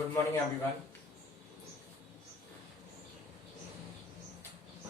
Good morning, everyone.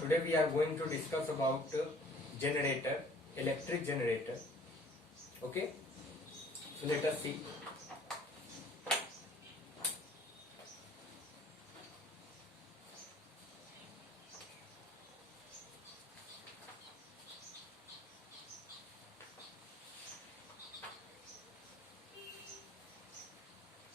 Today we are going to discuss about generator, electric generator. Okay, so let us see.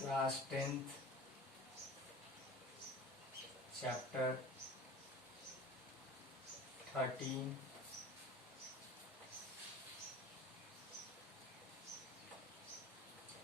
Class 10th, chapter 13,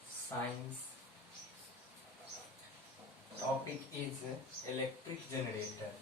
science. Topic is electric generator.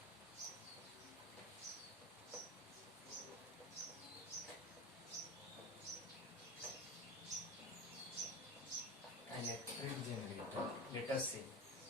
Electric generator. Let us see.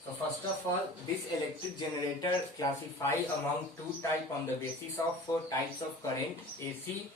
So first of all, this electric generator classify among two types on the basis of types of current: AC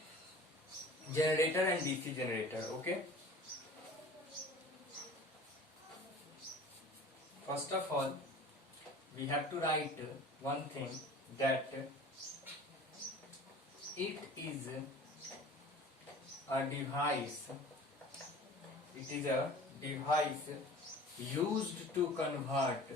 generator and DC generator. Okay. First of all, we have to write one thing, that it is a device. It is a device used to convert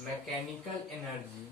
mechanical energy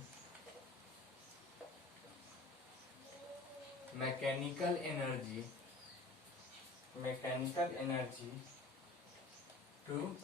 to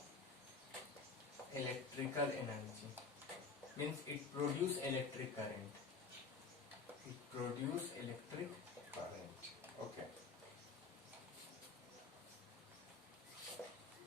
electrical energy. Means it produce electric current. Okay.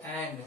And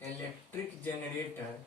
electric generator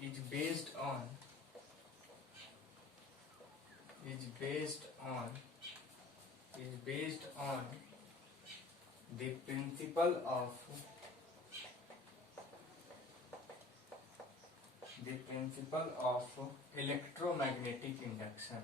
is based on the principle of electromagnetic induction.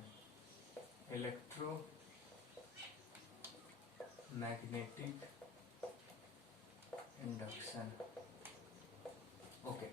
Okay,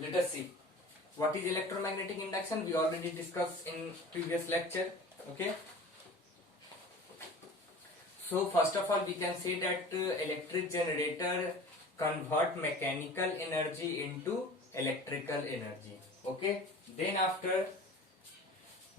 let us see what is electromagnetic induction. We already discussed in previous lecture. Okay, so first of all we can say that electric generator convert mechanical energy into electrical energy. Okay, then after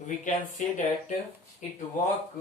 we can say that it work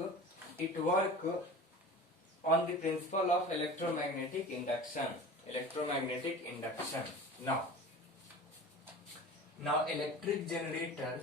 on the principle of electromagnetic induction. Now electric generator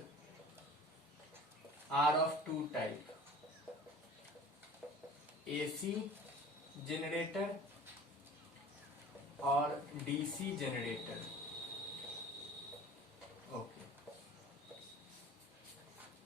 are of two types: AC generator or DC generator. Okay.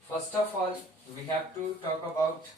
First of all, we have to talk about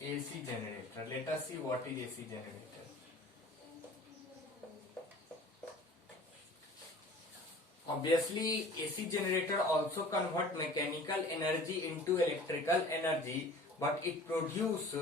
AC generator. Let us see what is AC generator. Obviously, AC generator also convert mechanical energy into electrical energy, but it produce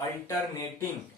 alternating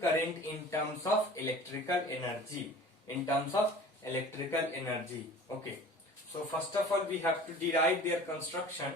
current in terms of electrical energy. Okay. So first of all, we have to derive their construction.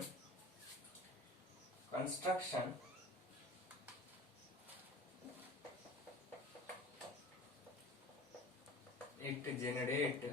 It generate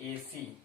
AC.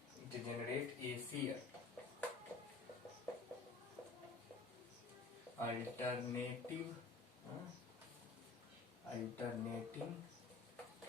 Alternating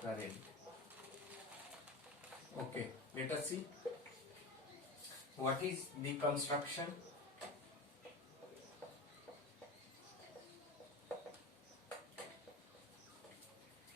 current. Okay, let us see what is the construction.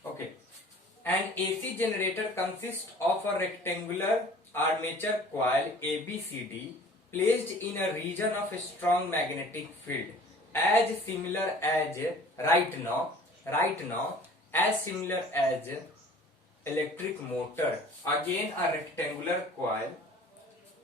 Okay, an AC generator consists of a rectangular armature coil ABCD placed in a region of strong magnetic field, as similar as right now, as similar as electric motor. Again a rectangular coil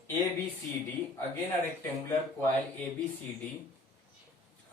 ABCD, again a rectangular coil ABCD,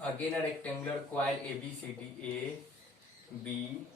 again a rectangular coil ABCD, A, B,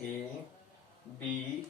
A, B,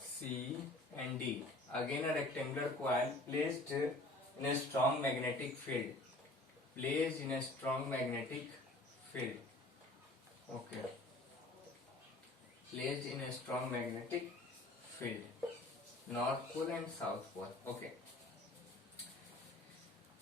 C and D. Again a rectangular coil placed in a strong magnetic field. Placed in a strong magnetic field. Okay. Placed in a strong magnetic field. North pole and south pole. Okay.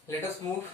Let us move.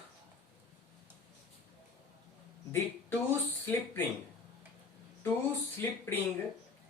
The two slip ring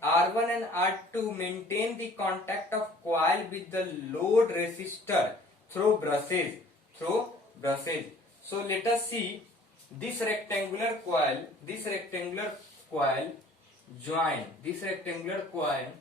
R1 and R2 maintain the contact of coil with the load resistor through brushes. So let us see this rectangular coil join this rectangular coil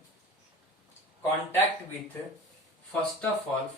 contact with first of all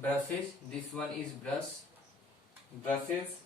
brushes. This one is brushes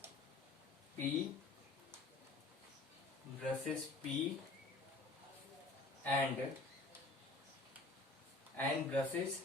P and brushes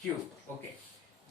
Q. Okay.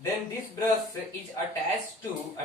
Then this brush is attached to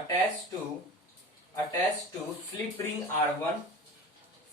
slip ring R1,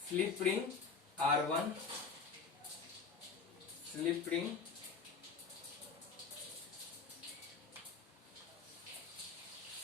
slip ring R1, slip ring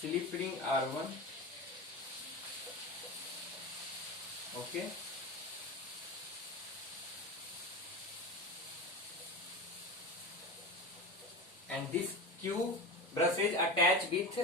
R1. Okay. And this Q brush is attached with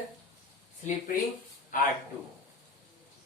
slip ring R2.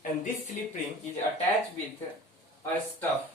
And this slip ring is attached with a stuff.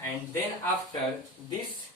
And then after this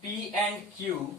P and Q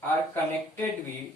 are connected with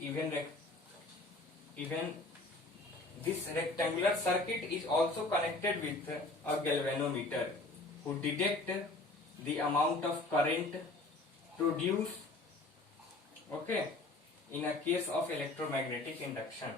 even this rectangular circuit is also connected with a galvanometer who detect the amount of current produced, okay, in a case of electromagnetic induction.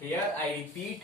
Here I repeat,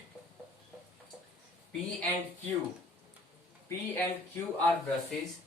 P and Q are brushes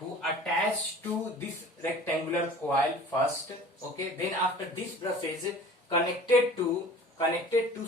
who attach to this rectangular coil first, okay. Then after this brushes connected to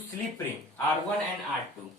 slip ring R1 and R2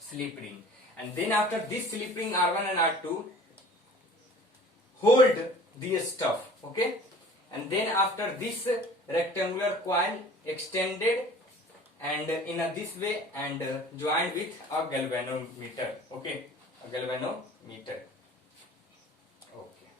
slip ring, and then after this slip ring R1 and R2 hold the stuff, okay. And then after this rectangular coil extended and in this way and joined with a galvanometer, okay, okay.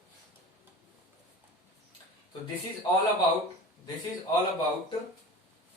So this is all about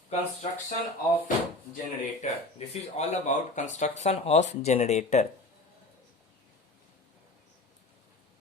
construction of generator.